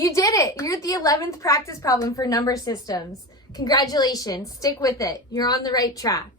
You did it! You're at the 11th practice problem for number systems. Congratulations, stick with it. You're on the right track.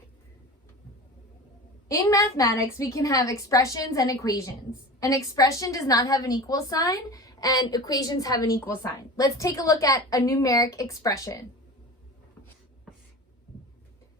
In mathematics, we can have expressions and equations. An expression does not have an equal sign, and equations have an equal sign. Let's take a look at a numeric expression.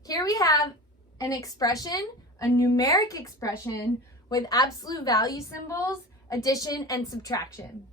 Here we have an expression, a numeric expression with absolute value symbols, addition, and subtraction.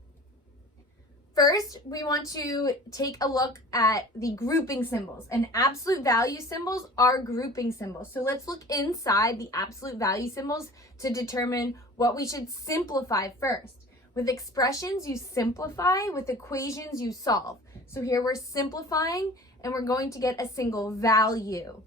First, we want to take a look at the grouping symbols, and absolute value symbols are grouping symbols. So let's look inside the absolute value symbols to determine what we should simplify first. With expressions, you simplify. With equations, you solve. So here we're simplifying, and we're going to get a single value.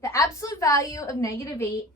The absolute value of -8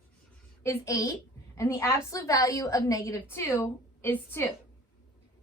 is 8, and the absolute value of -2 is 2.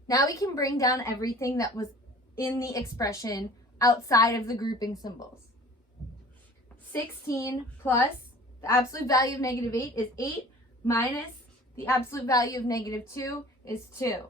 Now we can bring down everything that was in the expression outside of the grouping symbols. 16 plus the absolute value of -8 is 8 minus the absolute value of -2 is 2.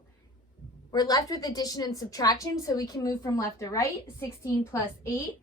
We're left with addition and subtraction, so we can move from left to right. 16 plus 8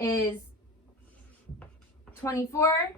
is 24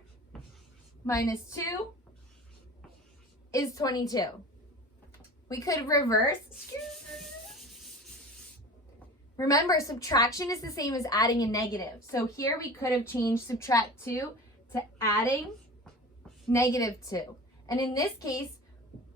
minus 2 is 22. We could reverse. Remember, subtraction is the same as adding a negative. So here we could have changed subtract 2 to adding -2. And in this case,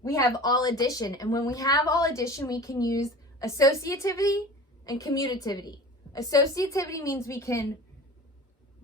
we have all addition. And when we have all addition, we can use associativity and commutativity. Associativity means we can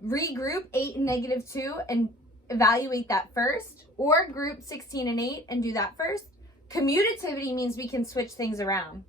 regroup 8 and -2 and evaluate that first, or group 16 and 8 and do that first. Commutativity means we can switch things around.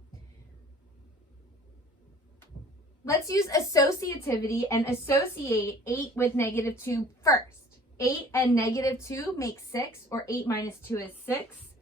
Let's use associativity and associate 8 with -2 first. 8 and -2 make 6, or 8 minus 2 is 6.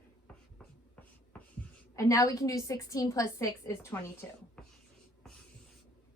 And now we can do 16 plus 6 is 22.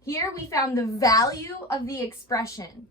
Here we found the value of the expression.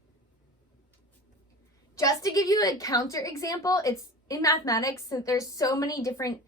Just to give you a counter example, it's in mathematics, so there's so many different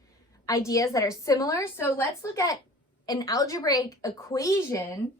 ideas that are similar. So let's look at an algebraic equation.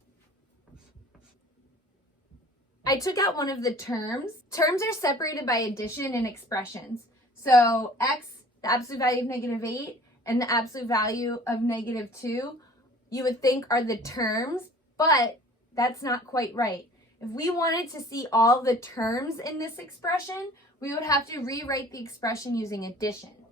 I took out one of the terms. Terms are separated by addition and expressions. So x, the absolute value of -8, and the absolute value of -2, you would think are the terms, but that's not quite right. If we wanted to see all the terms in this expression, we would have to rewrite the expression using addition.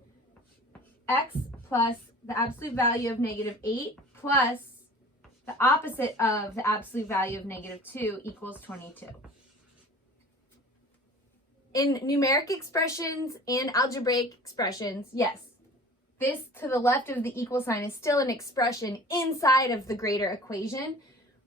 X plus the absolute value of -8 plus the opposite of the absolute value of -2 equals 22. In numeric expressions and algebraic expressions, yes, this to the left of the equal sign is still an expression inside of the greater equation.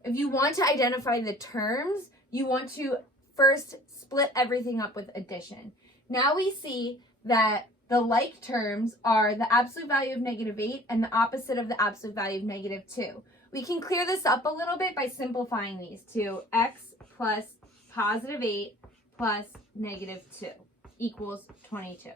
If you want to identify the terms, you want to first split everything up with addition. Now we see that the like terms are the absolute value of -8 and the opposite of the absolute value of -2. We can clear this up a little bit by simplifying these to x plus +8 plus -2 equals 22.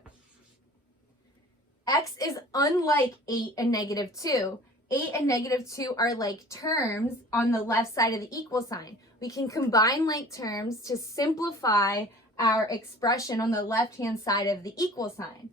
X is unlike 8 and -2. 8 and -2 are like terms on the left side of the equal sign. We can combine like terms to simplify our expression on the left-hand side of the equal sign.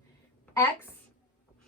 X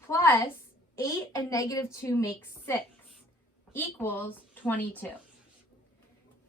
plus 8 and -2 makes 6 equals 22.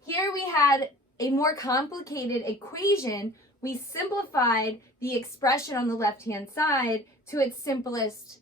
Here we had a more complicated equation. We simplified the expression on the left-hand side to its simplest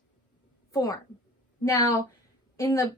form. Now, in the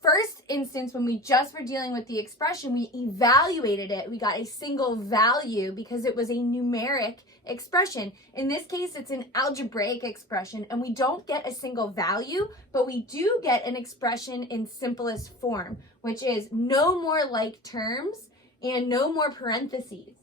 first instance, when we just were dealing with the expression, we evaluated it. We got a single value because it was a numeric expression. In this case, it's an algebraic expression, and we don't get a single value, but we do get an expression in simplest form, which is no more like terms and no more parentheses,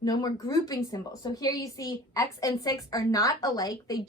no more grouping symbols. So here you see x and 6 are not alike. They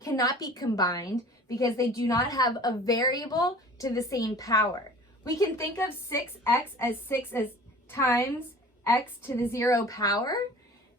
cannot be combined because they do not have a variable to the same power. We can think of 6x as 6 as times x to the 0 power,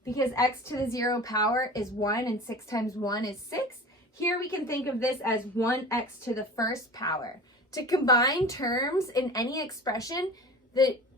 because x to the 0 power is 1 and 6 times 1 is 6. Here we can think of this as 1x to the first power. To combine terms in any expression,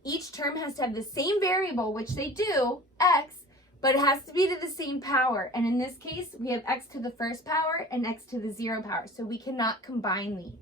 each term has to have the same variable, which they do, x, but it has to be to the same power. And in this case, we have x to the first power and x to the 0 power. So we cannot combine these.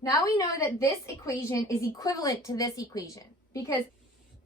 Now we know that this equation is equivalent to this equation, because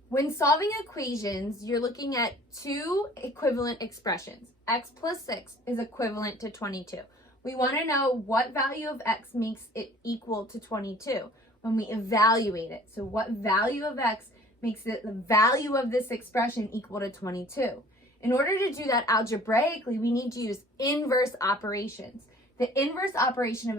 when solving equations, you're looking at two equivalent expressions. X plus 6 is equivalent to 22. We want to know what value of x makes it equal to 22 when we evaluate it. So what value of x makes the value of this expression equal to 22? In order to do that algebraically, we need to use inverse operations. The inverse operation of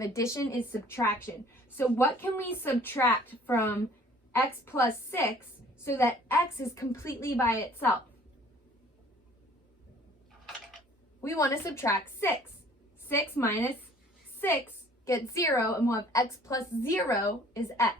addition is subtraction. So what can we subtract from x plus 6 so that x is completely by itself? We want to subtract 6. 6 minus 6 gets 0, and we'll have x plus 0 is x.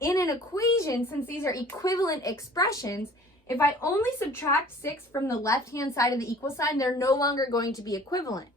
In an equation, since these are equivalent expressions, if I only subtract 6 from the left-hand side of the equal sign, they're no longer going to be equivalent.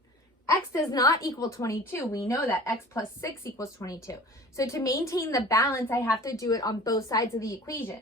X does not equal 22. We know that x plus 6 equals 22. So to maintain the balance, I have to do it on both sides of the equation.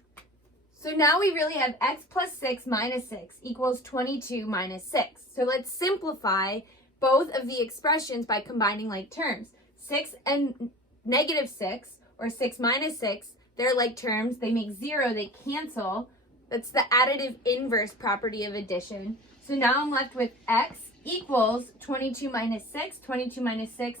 So now we really have x plus 6 minus 6 equals 22 minus 6. So let's simplify both of the expressions by combining like terms. 6 and negative 6, or 6 minus 6, they're like terms. They make 0, they cancel. That's the additive inverse property of addition. So now I'm left with x equals 22 minus 6. 22 minus 6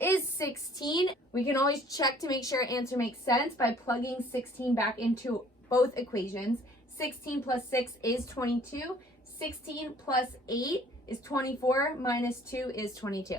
is 16. We can always check to make sure our answer makes sense by plugging 16 back into both equations. 16 plus 6 is 22. 16 plus 8 is 24. Minus 2 is 22.